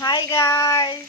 Hi guys,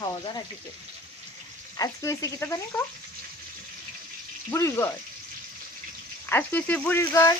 হাওয়া না ঠিক আজকে হয়েছে কি তা জানি কো বুড়ির ঘর। আজকে হয়েছে বুড়ির ঘর।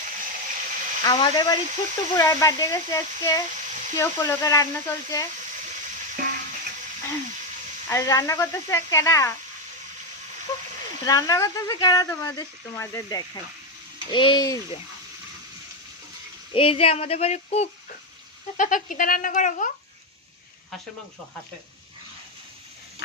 আমাদের বাড়ির ছোট্ট বুড়ার বার্থডে গেছে আজকে। সে উপলক্ষে রান্না চলছে। আর রান্না করতেছে কেডা? রান্না করতেছে কেডা? তোমাদের দেখাই। এই যে আমাদের বাড়ির কুক। কিতা রান্না করবো? হাঁসের মাংস, হাঁসের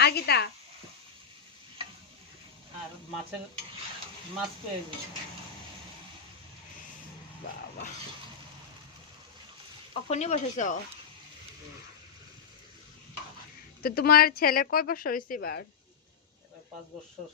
আর কিতা? আর মাছ পেয়েছি। বাবা কখনই বসেছ? তো তোমার ছেলের কয় বছর হয়েছে এবার? 5 বছর।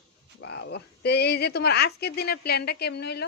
বাবা, তো এই যে তোমার আজকের দিনের প্ল্যানটা কেমন হইলো?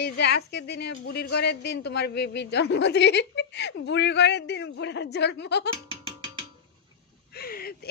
এই যে আজকের দিনে বুড়ির ঘরের দিন তোমার বেবির জন্মদিন, বুড়ির ঘরের দিন বুড়ার জন্ম,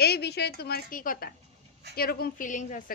এই বিষয়ে তোমার কি কথা, কিরকম ফিলিংস আছে?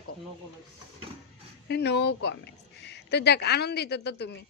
No comments. তো যাক, আনন্দিত তো তুমি।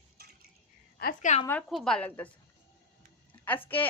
আজকে আমার খুব ভালো লাগতেছে। আজকে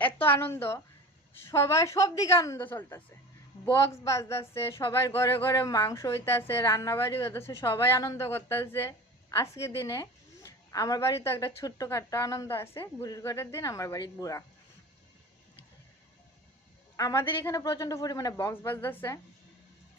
এত আনন্দ, সবার সব দিকে আনন্দ চলতেছে। বক্স বাজতেছে, সবার ঘরে ঘরে মাংস হইতাছে, রান্নাবাড়ি হইতাছে, সবাই আনন্দ করতেছে। আজকে দিনে আমার বাড়ি তো একটা ছোট্ট খাট্ট আনন্দ আছে। বুড়ির ঘরের দিন আমার বাড়ির বুড়া। আমাদের এখানে প্রচন্ড পরিমাণে বক্স বাজতেছে,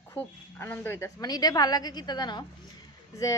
খুব আনন্দ হইতাছে। মানে এটাই ভালো লাগে কি তা জানো, যে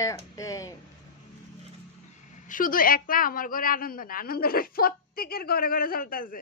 শুধু একলা আমার ঘরে আনন্দ না, আনন্দ প্রত্যেকের ঘরে ঘরে চলতেছে।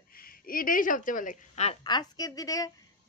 এটাই সবচেয়ে ভালো লাগে। আর আজকের দিনে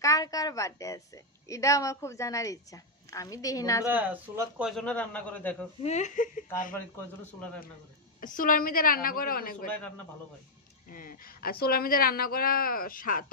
কার কার বার্থডে আছে এটা আমার খুব জানার ইচ্ছা। আমি দেখি না চুলাত কয়জনে রান্না করে দেখো, কার বাড়িতে কয়জনে চুলা রান্না করে। চুলার মধ্যে রান্না করে অনেক চুলায় রান্না ভালো হয়। হ্যাঁ, আর চুলার মধ্যে রান্না করা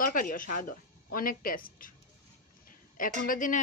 তরকারিও স্বাদ হয়, অনেক টেস্ট। এখনকার দিনে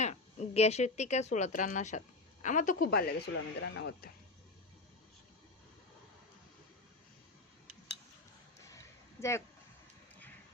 গ্যাসের থেকে চুলাতে রান্নার স্বাদ। আমার তো খুব ভালো লাগে চুলার মধ্যে রান্না করতে। যাই হোক,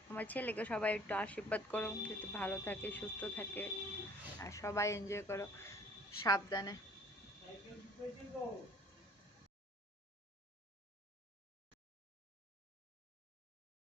আমার ছেলেকে সবাই একটু আশীর্বাদ করো যাতে ভালো থাকে, সুস্থ থাকে, আর সবাই এনজয় করো সাবধানে।